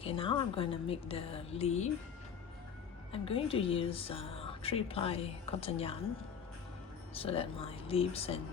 Okay, now I'm going to make the leaf. I'm going to use 3-ply cotton yarn so that my leaves and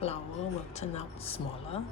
flower will turn out smaller.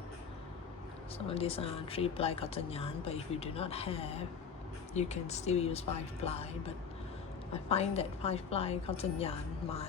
So these are 3-ply cotton yarn, but if you do not have, you can still use 5-ply. But I find that 5-ply cotton yarn, my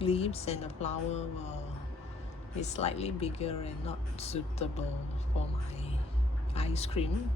leaves and the flower will be slightly bigger and not suitable for my ice cream.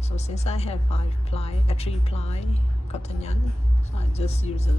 So since I have 3-ply cotton yarn, so I just use a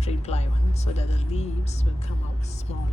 3-ply one so that the leaves will come out smaller.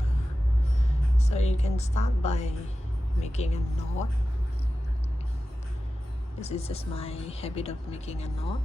So you can start by making a knot. This is just my habit of making a knot.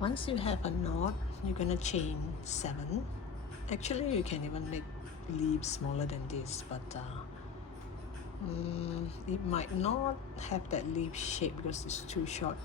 Once you have a knot, you're gonna chain 7. Actually, you can even make leaves smaller than this, but it might not have that leaf shape because it's too short.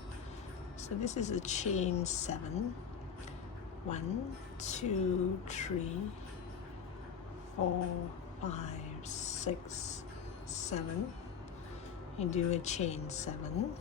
So this is a chain 7. 1, 2, 3, 4, 5, 6, 7. You do a chain 7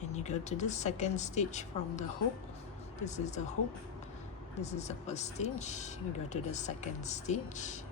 and you go to the second stitch from the hook. This is the hook. This is the first stitch. You go to the second stitch.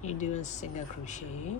You do a single crochet.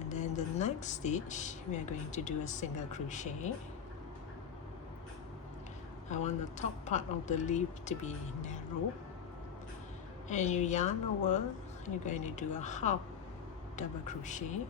And then the next stitch, we are going to do a single crochet. I want the top part of the leaf to be narrow. And you yarn over, you're going to do a half double crochet.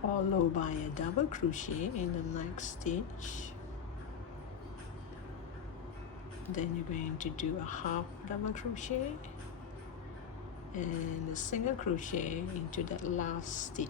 Followed by a double crochet in the next stitch. Then you're going to do a half double crochet and a single crochet into that last stitch.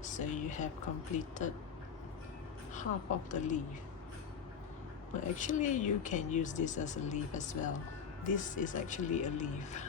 So you have completed half of the leaf. But actually you can use this as a leaf as well. This is actually a leaf.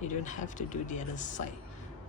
You don't have to do the other side.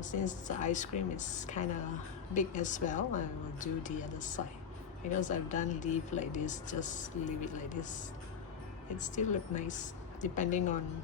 Since the ice cream is kind of big as well, I will do the other side. Because I've done leaf like this, just leave it like this. It still look nice depending on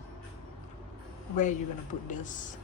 where you're gonna put this.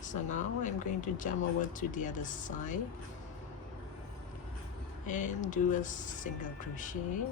So now I'm going to jump over to the other side and do a single crochet.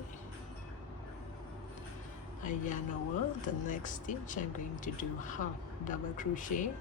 I yarn over the next stitch. I'm going to do half double crochet.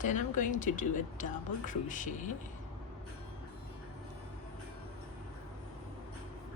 Then I'm going to do a double crochet.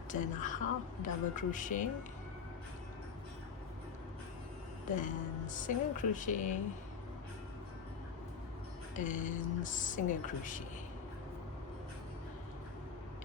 Then a half double crochet. Then single crochet and single crochet.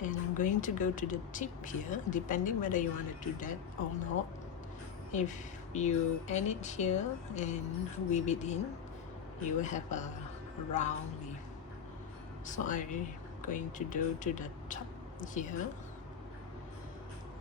And I'm going to go to the tip here, depending whether you want to do that or not. If you end it here and weave it in, you will have a round leaf. So I'm going to go to the top here.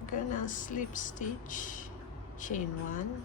I'm gonna slip stitch, chain 1,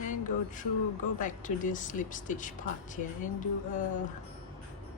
and go back to this slip stitch part here and do a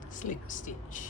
slip stitch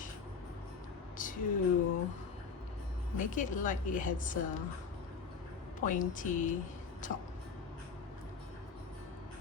to make it like it has a pointy top.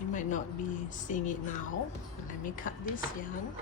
You might not be seeing it now. Let me cut this yarn.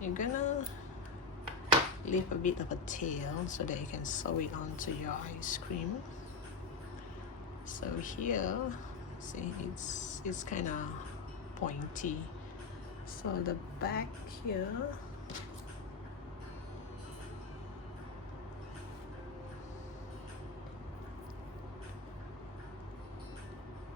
You're gonna leave a bit of a tail so that you can sew it onto your ice cream. So here, see, it's kind of pointy. So the back here,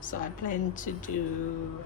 so I plan to do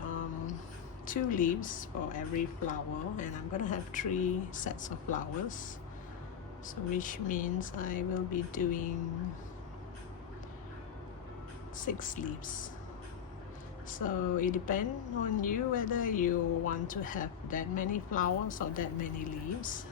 2 leaves for every flower, and I'm gonna have 3 sets of flowers. So which means I will be doing 6 leaves. So it depends on you whether you want to have that many flowers or that many leaves.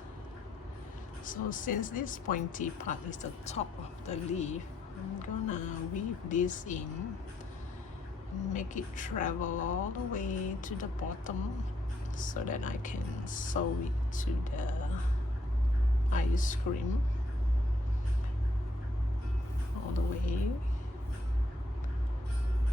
So since this pointy part is the top of the leaf, I'm gonna weave this in, make it travel all the way to the bottom so that I can sew it to the ice cream.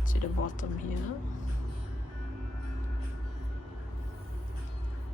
to the bottom here.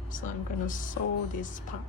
So I'm going to sew this part.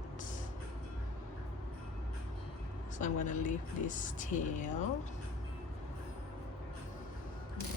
So I'm going to leave this tail,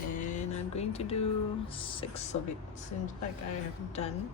and I'm going to do 6 of it. Seems like I have done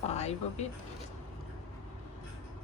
5 of it.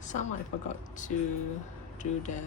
Some I forgot to do the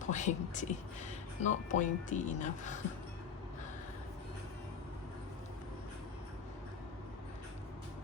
pointy, not pointy enough.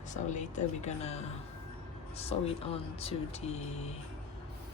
So later we're gonna sew it onto the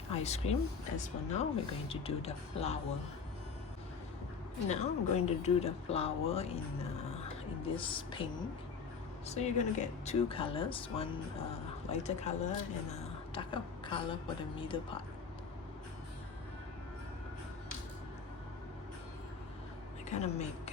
ice cream. As for now, we're going to do the flower. Now I'm going to do the flower in this pink. So you're gonna get 2 colors, one lighter color and a darker color for the middle part. I kind of make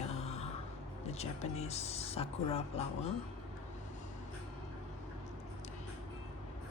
the Japanese sakura flower.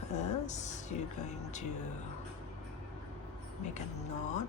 First, you're going to make a knot,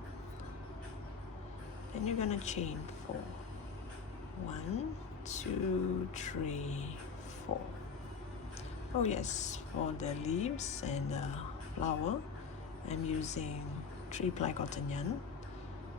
and you're going to chain 4. 1, 2, 3, 4. Oh yes, for the leaves and the flower, I'm using 3-ply cotton yarn.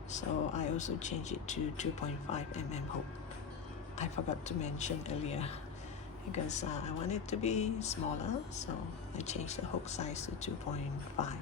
So I also changed it to 2.5 mm hook. I forgot to mention earlier, because I want it to be smaller, so I changed the hook size to 2.5.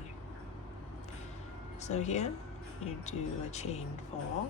So here you do a chain 4,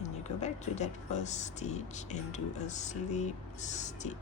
and you go back to that first stitch and do a slip stitch.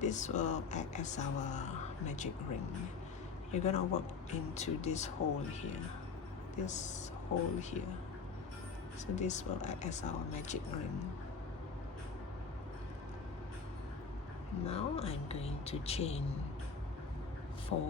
This will act as our magic ring. You're gonna work into this hole here, this hole here. So this will act as our magic ring. Now I'm going to chain 3.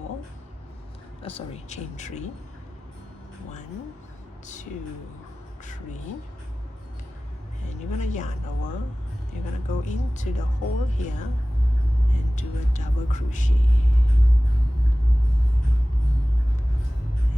1, 2, 3, and you're gonna yarn over. You're gonna go into the hole here and do a double crochet,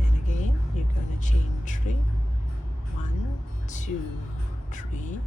and again you're gonna chain 3. 1, 2, 3,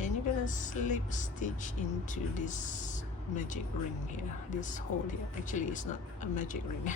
and you're gonna slip stitch into this magic ring here, this hole here. Actually, it's not a magic ring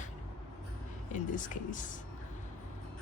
in this case.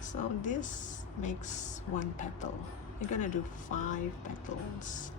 So this makes 1 petal. You're gonna do 5 petals.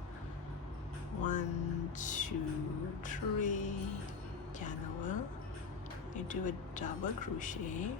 1, 2, 3, yarn over. You do a double crochet,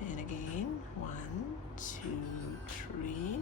and again 1, 2, 3.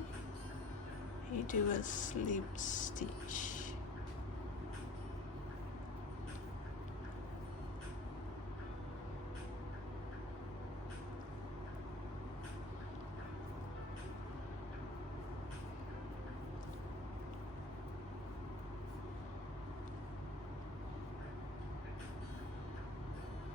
You do a slip stitch.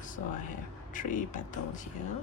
So I have 3 petals here.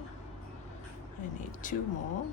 I need 2 more.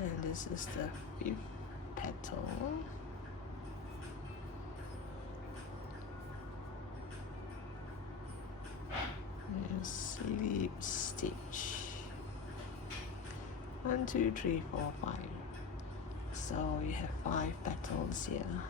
And this is the 5th petal. And slip stitch. 1, 2, 3, 4, 5. So you have 5 petals here.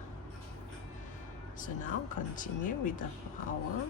So now continue with the flower.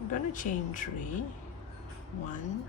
I'm gonna chain 3. 1,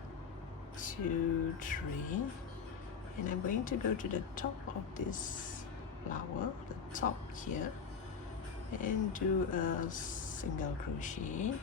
2, 3. And I'm going to go to the top of this flower, the top here, and do a single crochet,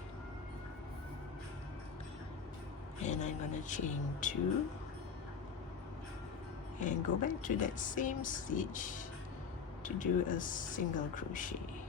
and I'm going to chain 2 and go back to that same stitch to do a single crochet,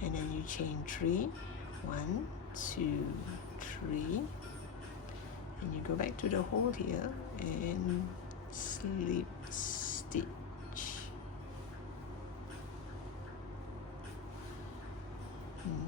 and then you chain 3, 1, 2, 3, and you go back to the hole here and slip stitch.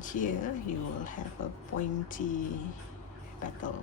here you will have a pointy petal.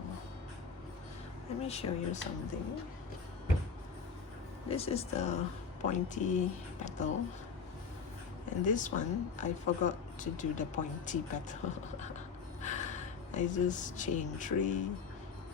Let me show you something. This is the pointy petal, and this one I forgot to do the pointy petal. I just chain 3,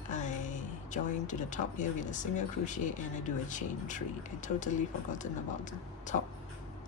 I join to the top here with a single crochet, and I do a chain 3. I totally forgotten about the top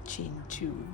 chain 2.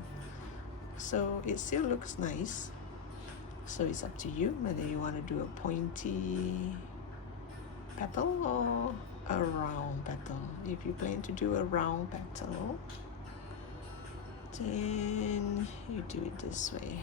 So it still looks nice, so it's up to you whether you want to do a pointy petal or a round petal. If you plan to do a round petal, then you do it this way.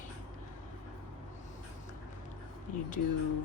You do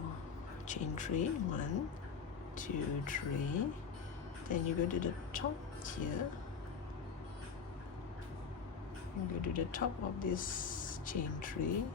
chain 3, 1, 2, 3, then you go to the top here. You go to the top of this chain 3,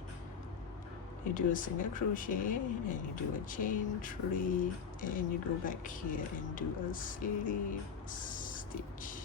you do a single crochet, and you do a chain 3, and you go back here and do a slip stitch.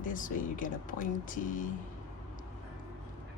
This way you get a pointy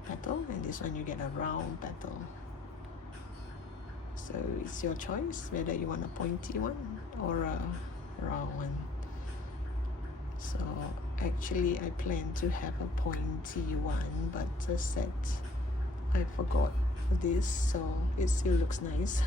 petal, and this one you get a round petal. So it's your choice whether you want a pointy one or a round one. So actually I plan to have a pointy one, but just that I forgot for this, so it still looks nice.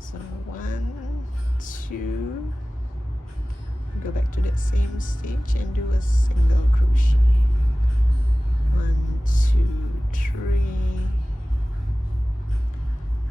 So 1, 2, go back to that same stitch and do a single crochet. 1, 2, 3,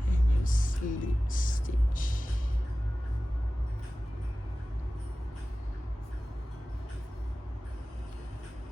and you slip stitch.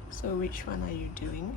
So which one are you doing?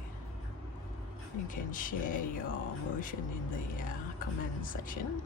You can share your version in the comment section.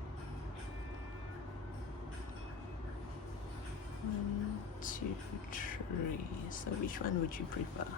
1, 2, 3. So which one would you prefer?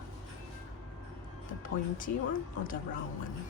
The pointy one or the round one?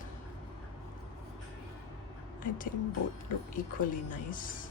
I think both look equally nice.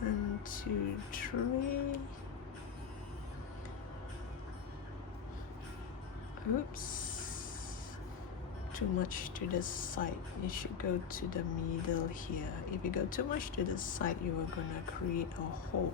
1, 2, 3. Oops, too much to the side. You should go to the middle here. If you go too much to the side, you are gonna create a hole.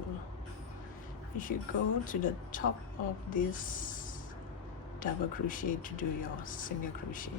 You should go to the top of this double crochet to do your single crochet.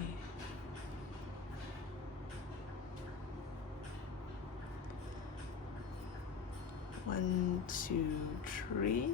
One, two, three.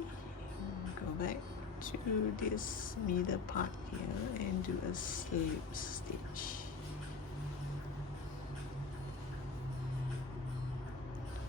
Go back to this middle part here and do a slip stitch.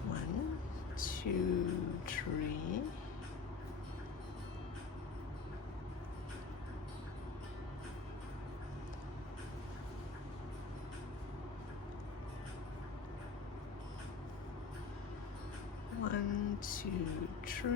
1, 2, 3. One, 2, 3,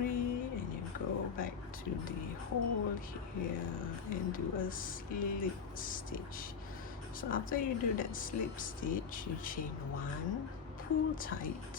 and you go back to the hole here and do a slip stitch. So after you do that slip stitch, you chain 1, pull tight,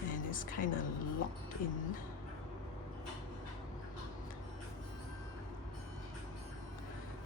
and it's kind of locked in.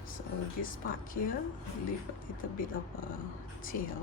So this part here, leave a little bit of a tail.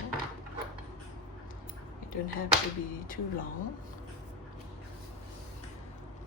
It don't have to be too long.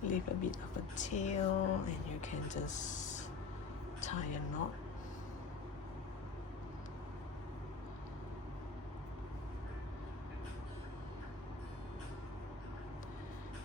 Leave a bit of a tail, and you can just tie a knot.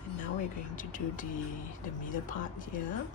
And now we're going to do the middle part here.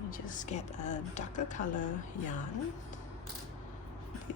You just get a darker color yarn.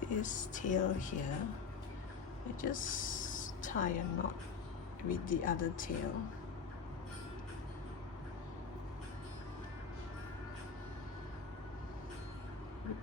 This tail here, you just tie a knot with the other tail.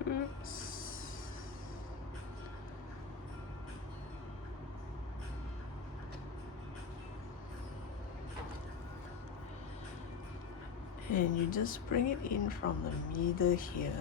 Oops. And you just bring it in from the middle here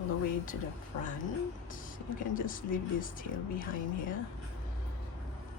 all the way to the front. You can just leave this tail behind here.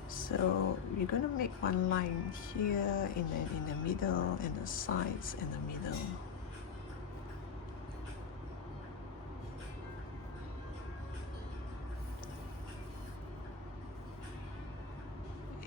So So we're going to make one line here in the middle, and the sides and the middle.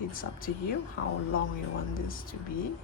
It's up to you how long you want this to be.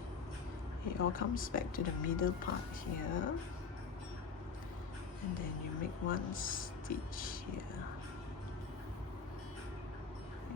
It all comes back to the middle part here, and then you make one stitch here.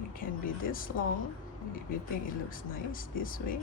It can be this long if you think it looks nice this way.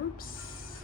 Oops.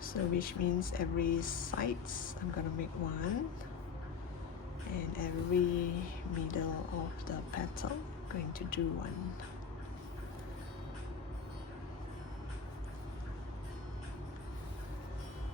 So which means every sides I'm gonna make one, and every middle of the petal I'm going to do one.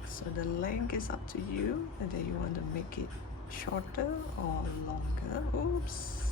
So the length is up to you, whether you want to make it shorter or longer. Oops.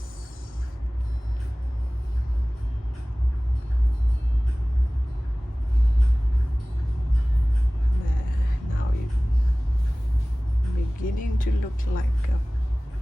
Beginning to look like a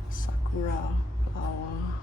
sakura flower.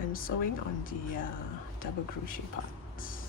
I'm sewing on the double crochet parts.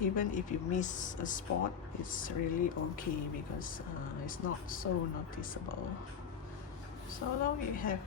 Even if you miss a spot, it's really okay because it's not so noticeable. So long you have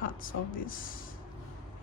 parts of this,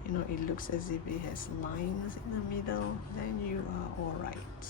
you know, it looks as if it has lines in the middle, then you are all right.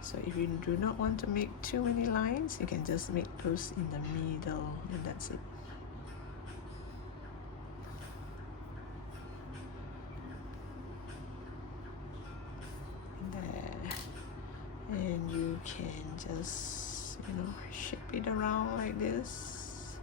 So if you do not want to make too many lines, you can just make those in the middle, and that's it. And you can just, you know, shape it around like this.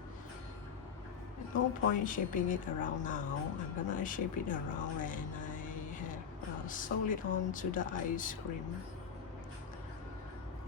No point shaping it around now. I'm gonna shape it around when I have sewn it onto the ice cream.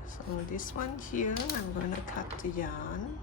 So this one here, I'm gonna cut the yarn.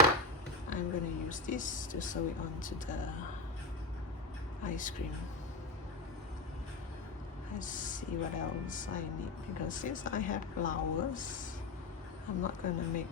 I'm gonna use this to sew it onto the ice cream. Let's see what else I need, because since I have flowers, I'm not gonna make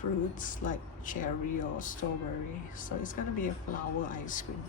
fruits like cherry or strawberry, so it's gonna be a flower ice cream.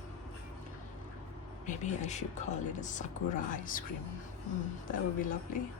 Maybe I should call it a sakura ice cream. That would be lovely.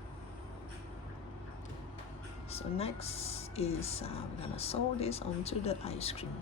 So next is I'm gonna sew this onto the ice cream.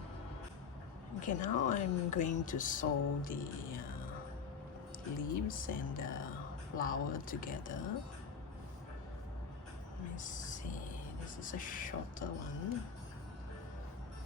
Okay, now I'm going to sew the leaves and the flower together. Let me see, this is a shorter one.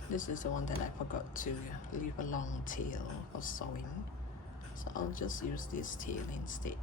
This is the one that I forgot to leave a long tail for sewing, so I'll just use this tail instead.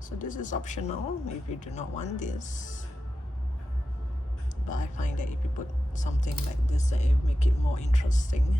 So this is optional if you do not want this, but I find that if you put something like this, it will make it more interesting.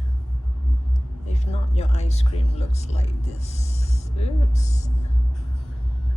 If not, your ice cream looks like this. Oops.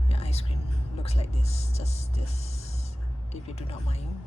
Your ice cream looks like this, just this, if you do not mind.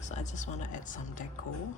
So I just want to add some deco.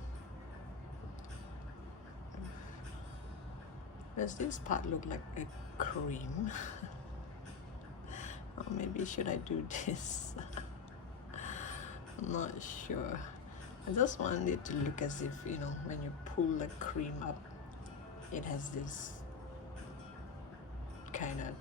Does this part look like a cream? Or maybe should I do this? I'm not sure. I just want it to look as if, you know, when you pull the cream up, it has this kind of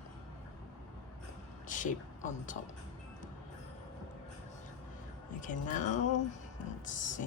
shape on top. Okay, now let's see.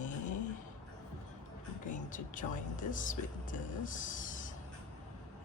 I'm going to join this with this.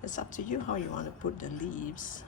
It's up to you how you want to put the leaves.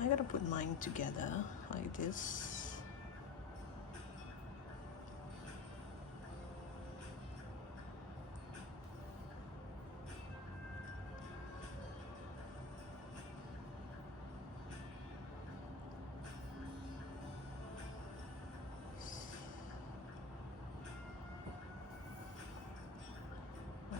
I gotta put mine together like this.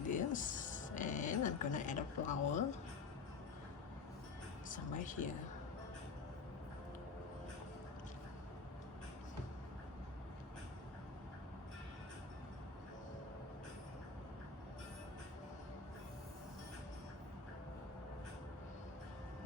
like this, and I'm gonna add a flower somewhere here.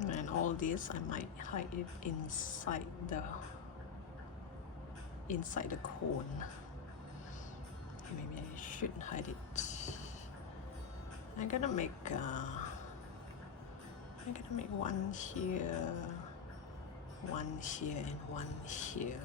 And all this I might hide it inside the cone. Maybe I should hide it. I'm gonna make one here, one here, and one here.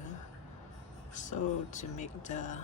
So to make the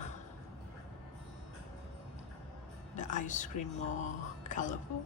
ice cream more colorful,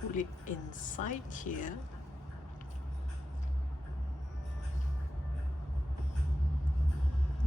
put it inside here.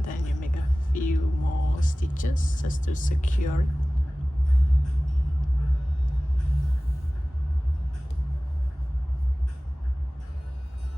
Then you make a few more stitches just to secure it.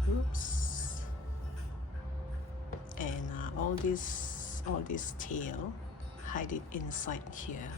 Oops. And all this tail, hide it inside here.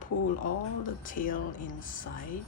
Pull all the tail inside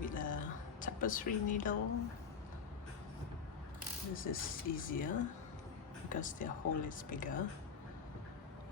with a tapestry needle. This is easier because the hole is bigger.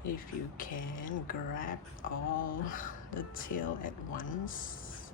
If you can grab all the tail at once.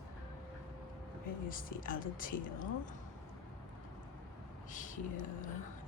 Where is the other tail? Here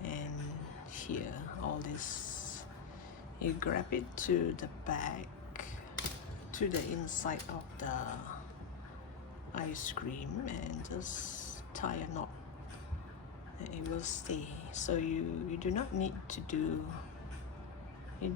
and here. All this, you grab it to the back, to the inside of the ice cream, and just tie a knot, and it will stay. So you do not need to do, you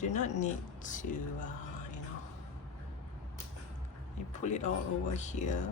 pull it all over here,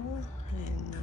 and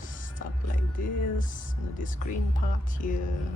stuff like this. This green part here,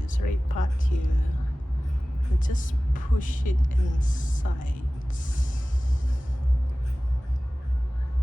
this red part here, and just push it inside.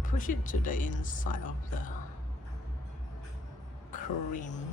Push it to the inside of the cream.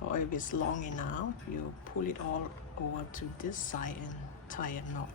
Or if it's long enough, you pull it all over to this side and tie a knot.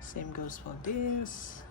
Same goes for this.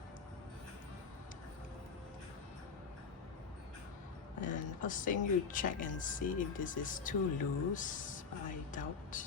And first thing, you check and see if this is too loose. I doubt.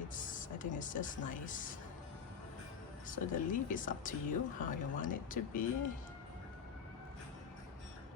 I think it's just nice. So the leaf is up to you how you want it to be,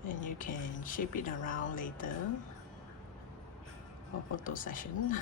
and you can shape it around later for photo session.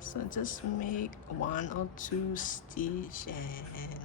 So just make one or two stitch and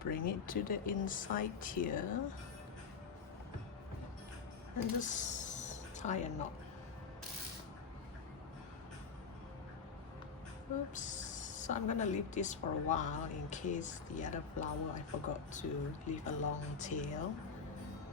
bring it to the inside here, and just tie a knot. Oops. So I'm gonna leave this for a while in case the other flower I forgot to leave a long tail.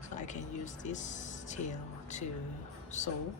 So I can use this tail to sew.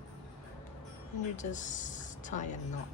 And you just tie a knot.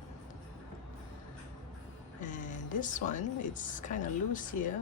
And this one, it's kind of loose here,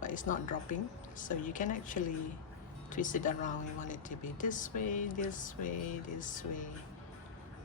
but it's not dropping. So you can actually twist it around. You want it to be this way, this way, this way.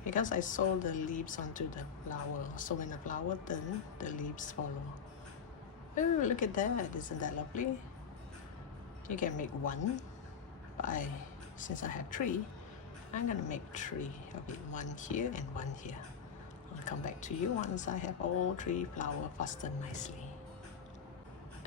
Because I sew the leaves onto the flower, so when the flower turns, the leaves follow. Oh, look at that! Isn't that lovely? You can make one, but since I have three, I'm gonna make three of it. One here and one here. I'll come back to you once I have all three flowers fastened nicely.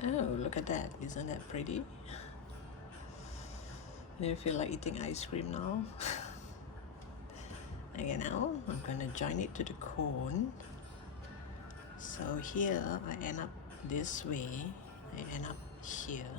Oh, look at that! Isn't that pretty? Do you feel like eating ice cream now? Okay, now I'm going to join it to the cone. So here I end up this way, I end up here.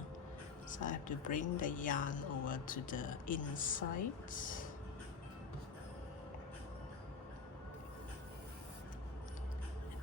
So I have to bring the yarn over to the inside.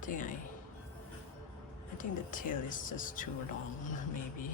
I think the tail is just too long, maybe.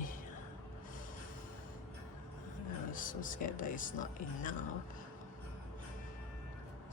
I was so scared that it's not enough.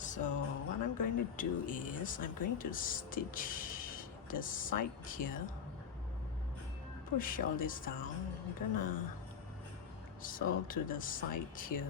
So what I'm going to do is I'm going to stitch the side here, push all this down. I'm gonna sew to the side here,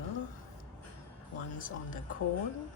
once on the cone,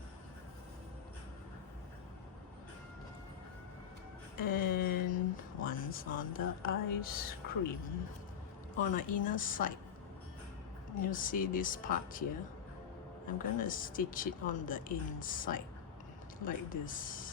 and one's on the ice cream. On the inner side, you see this part here. I'm gonna stitch it on the inside like this.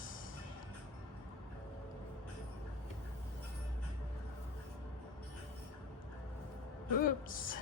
Oops,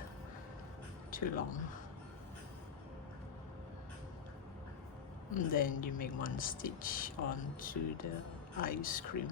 too long. And then you make one stitch onto the ice cream.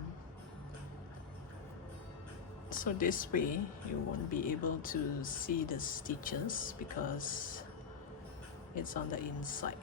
So this way you won't be able to see the stitches because it's on the inside.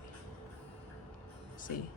See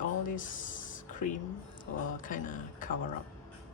all this cream will kind of cover up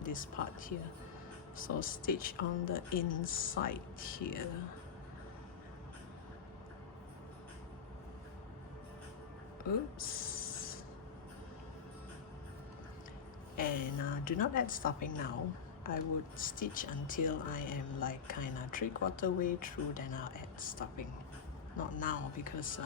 this part here. So stitch on the inside here. Oops. And do not add stuffing now. I would stitch until I am like kind of 3/4 way through, then I'll add stuffing. Not now because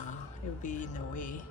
it will be in the way.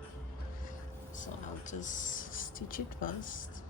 So I'll just stitch it first,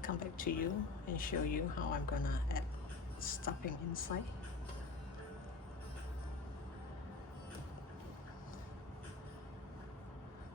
come back to you and show you how I'm gonna add stuffing inside.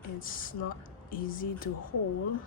It's not easy to hold,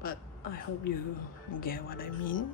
but I hope you get what I mean.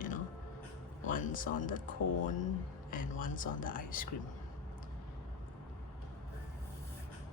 You know, one's on the cone and one's on the ice cream.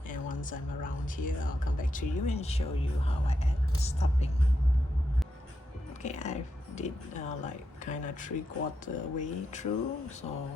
And once I'm around here, I'll come back to you and show you how I add stuffing. Okay, I did like kind of 3/4 way through, so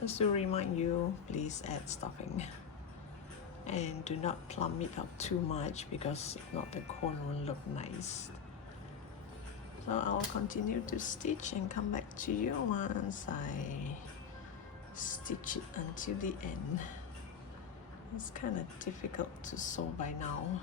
just to remind you, please add stuffing. And do not plump it up too much because if not the cone won't look nice. So I'll continue to stitch and come back to you once I stitch it until the end. It's kind of difficult to sew by now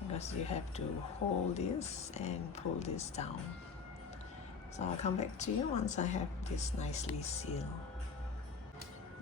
because you have to hold this and pull this down. So I'll come back to you once I have this nicely sealed.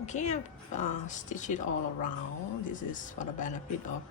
Okay, I've stitched it all around. This is for the benefit of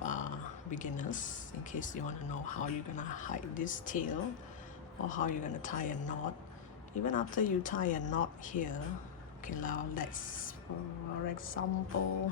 beginners, in case you want to know how you're gonna hide this tail or how you're gonna tie a knot. Even after you tie a knot here, okay, now let's, for example,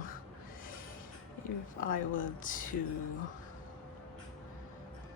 if I were to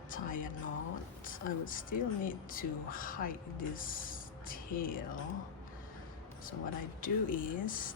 tie a knot, I would still need to hide this tail. So what I do is,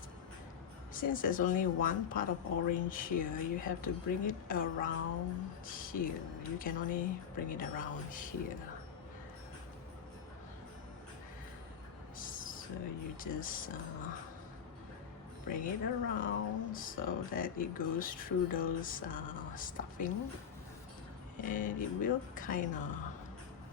since there's only one part of orange here, you have to bring it around here. You can only bring it around here. So you just bring it around so that it goes through those stuffing, and it will kind of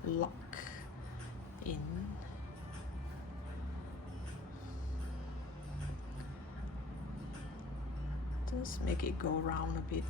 lock in. Just make it go round a bit.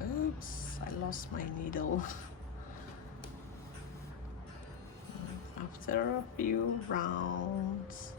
Oops, I lost my needle. After a few rounds,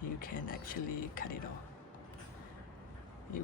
you can actually cut it off. It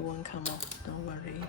won't come off, don't worry.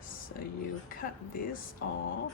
So you cut this off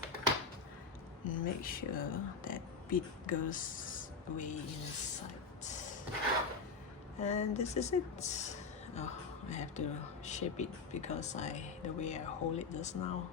and make sure that bit goes way inside. And this is it. Oh, I have to shape it because the way I hold it just now.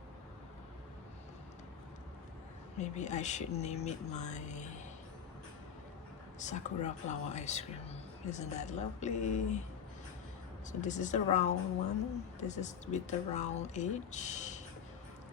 Maybe I should name it my Sakura flower ice cream. Isn't that lovely? So this is the round one. This is with the round edge.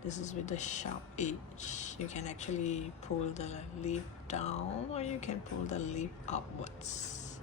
This is with the sharp edge. You can actually pull the leaf down or you can pull the leaf upwards.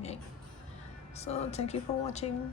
Okay. So thank you for watching.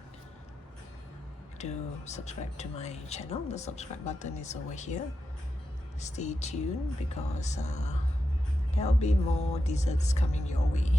Do subscribe to my channel. The subscribe button is over here. Stay tuned because there'll be more desserts coming your way.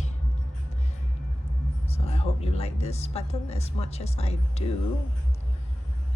So I hope you like this button as much as I do.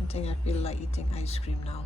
I think I feel like eating ice cream now.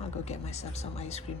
I'll go get myself some ice cream.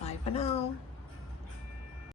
Bye for now.